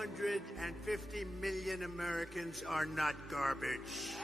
250 million Americans are not garbage.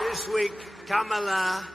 This week, Kamala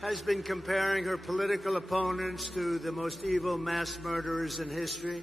has been comparing her political opponents to the most evil mass murderers in history.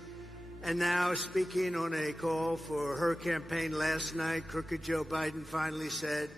And now, speaking on a call for her campaign last night, crooked Joe Biden finally said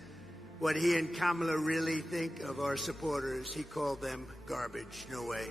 what he and Kamala really think of our supporters. He called them garbage. No way.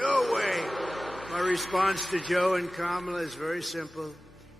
No way. My response to Joe and Kamala is very simple.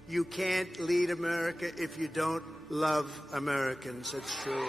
You can't lead America if you don't love Americans. That's true.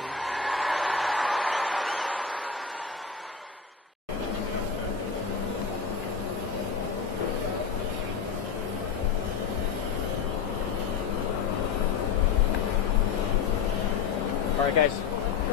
All right, guys.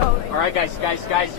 All right, guys.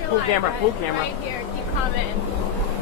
Full camera. Right here. Keep commenting.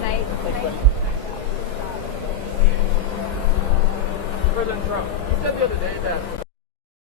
Nice. President Trump, you said the other day that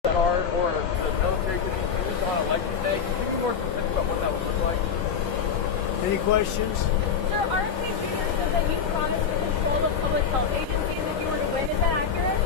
guard or the military could be used on election day. Can you be more specific about what that would look like? Any questions? Sir, RFK Jr. said that you promised to control the public health agencies if you were to win. Is that accurate?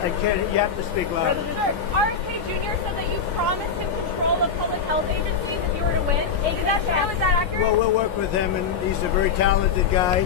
I can't. You have to speak louder. Sir, RFK Jr. said that you promised to control the public health agencies if you were to win. Is that true? Is that accurate? Well, we'll work with him, and he's a very talented guy.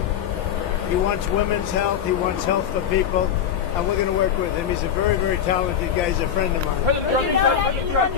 He wants women's health. He wants health for people. And we're going to work with him. He's a very, very talented guy. He's a friend of mine. President Trump,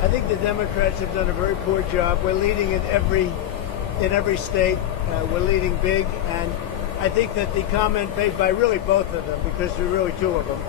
I think the Democrats have done a very poor job. We're leading in every state. We're leading big, and I think that the comment made by really both of them, because there are really two of them,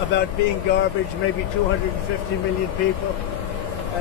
about being garbage, maybe 250 million people,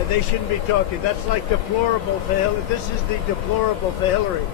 they shouldn't be talking. That's like deplorable for Hillary. This is the deplorable for Hillary.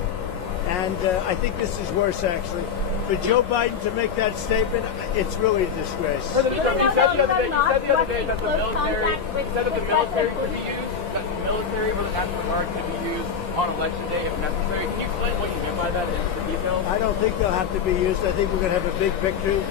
And I think this is worse, actually. For Joe Biden to make that statement, it's really a disgrace. President Trump, you said the other day that the military could be used, that the military or the National Guard could be used on election day if necessary. Can you explain what you mean by that in the details? I don't think they'll have to be used. I think we're going to have a big victory.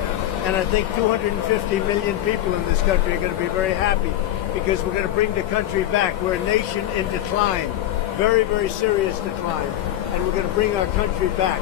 And I think 250 million people in this country are going to be very happy because we're going to bring the country back. We're a nation in decline, very, very serious decline. And we're going to bring our country back.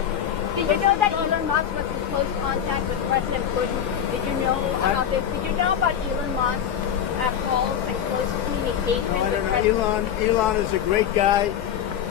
Did you know that Elon Musk was in close contact with President Putin? Did you know about this? Did you know about Elon Musk calls and close communication with President? Elon is a great guy.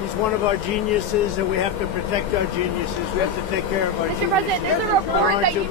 He's one of our geniuses, and we have to protect our geniuses. We have to take care of our geniuses. Mr. President, there's a report that you...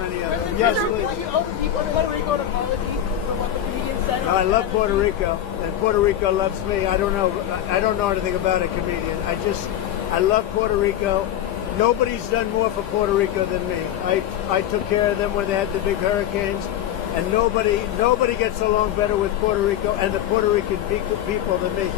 Yes, please. I love Puerto Rico, and Puerto Rico loves me. I don't know anything about a comedian. I love Puerto Rico. Nobody's done more for Puerto Rico than me. I took care of them when they had the big hurricanes, and nobody gets along better with Puerto Rico and the Puerto Rican people than me.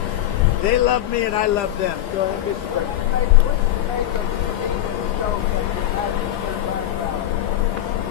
They love me, and I love them. Go ahead.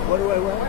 What do I want?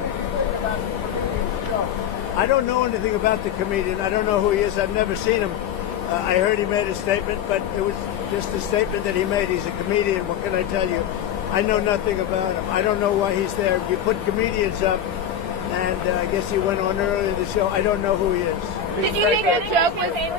I don't know anything about the comedian. I don't know who he is. I've never seen him. I heard he made a statement, but it was just a statement that he made. He's a comedian. What can I tell you? I know nothing about him. I don't know why he's there. You put comedians up, and I guess he went on earlier in the show. I don't know who he is. Did you make a joke with him?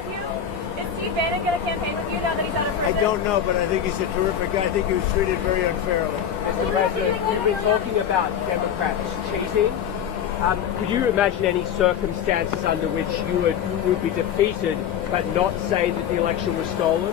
Is Steve Bannon going to campaign with you now that he's out of prison? I don't know, but I think he's a terrific guy. I think he was treated very unfairly. Mr. President, you've been talking about Democrats cheating. Could you imagine any circumstances under which you would be defeated but not say that the election was stolen?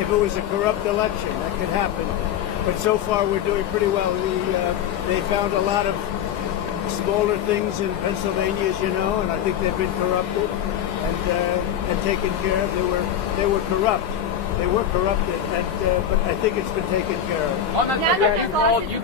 If it was a corrupt election, that could happen. But so far, we're doing pretty well. They found a lot of smaller things in Pennsylvania, as you know, and I think they've been corrupted and taken care of. They were corrupt. They were corrupted, but I think it's been taken care of. On that you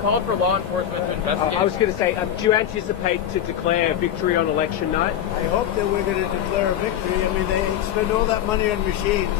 called for law enforcement to investigate. I was going to say, do you anticipate to declare a victory on election night? I hope that we're going to declare a victory. I mean, they spend all that money on machines.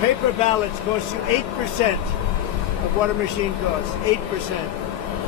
Paper ballots cost you 8% of what a machine costs, 8%.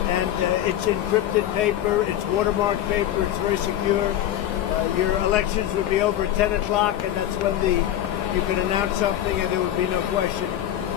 And it's encrypted paper, it's watermarked paper, it's very secure. Your elections would be over at 10 o'clock, and that's when you can announce something and there would be no question.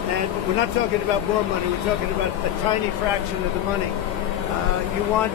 And we're not talking about more money, we're talking about a tiny fraction of the money. You want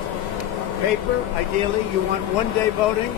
paper, ideally, you want one-day voting,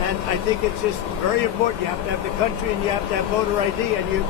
and I think it's just very important. You have to have the country and you have to have voter ID, and you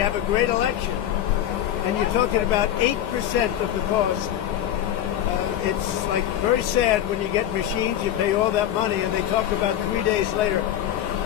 have a great election. and you're talking about 8% of the cost. It's like very sad when you get machines, you pay all that money, and they talk about 3 days later.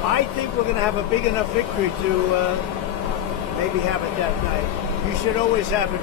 I think we're going to have a big enough victory to maybe have it that night. You should always have it,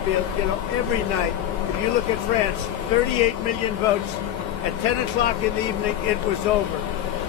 every night. If you look at France, 38 million votes. At 10 o'clock in the evening, it was over.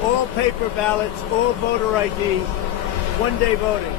All paper ballots, all voter ID, one-day voting,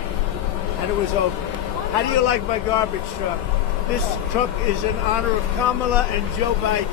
and it was over. How do you like my garbage truck? This truck is in honor of Kamala and Joe Biden.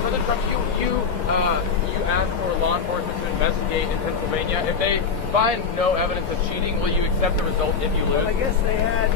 President Trump, you asked for law enforcement to investigate in Pennsylvania. If they find no evidence of cheating, will you accept the result if you lose? Well, I guess they had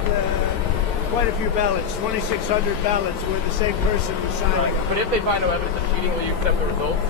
quite a few ballots, 2,600 ballots, where the same person was signing. Right. But if they find no evidence of cheating, will you accept the results?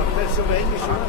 Of Pennsylvania, sure.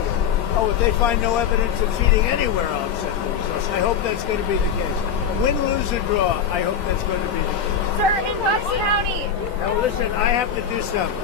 Oh, if they find no evidence of cheating anywhere, I'll accept the results. I hope that's going to be the case. Win, lose, or draw, I hope that's going to be the case. Sir, in Bucks County. Now, listen, I have to do something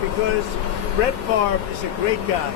because Brett Favre is a great guy.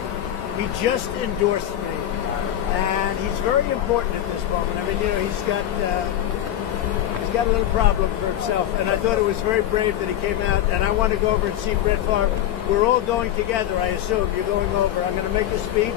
He just endorsed me, and he's very important at this moment. I mean, he's got a little problem for himself, and I thought it was very brave that he came out, and I want to go over and see Brett Favre. We're all going together, I assume. You're going over. I'm going to make a speech.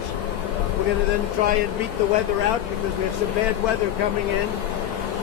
We're going to then try and beat the weather out because we have some bad weather coming in.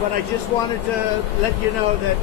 But I just wanted to let you know that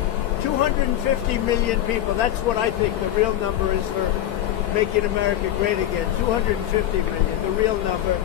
250 million people, that's what I think the real number is for making America great again. 250 million, the real number.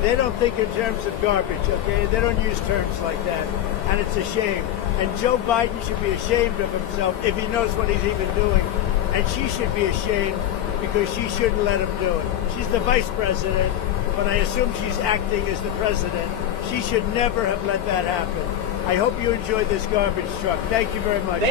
They don't think in terms of garbage, okay? They don't use terms like that. And it's a shame. And Joe Biden should be ashamed of himself if he knows what he's even doing. And she should be ashamed because she shouldn't let him do it. She's the vice president, but I assume she's acting as the president. She should never have let that happen. I hope you enjoyed this garbage truck. Thank you very much.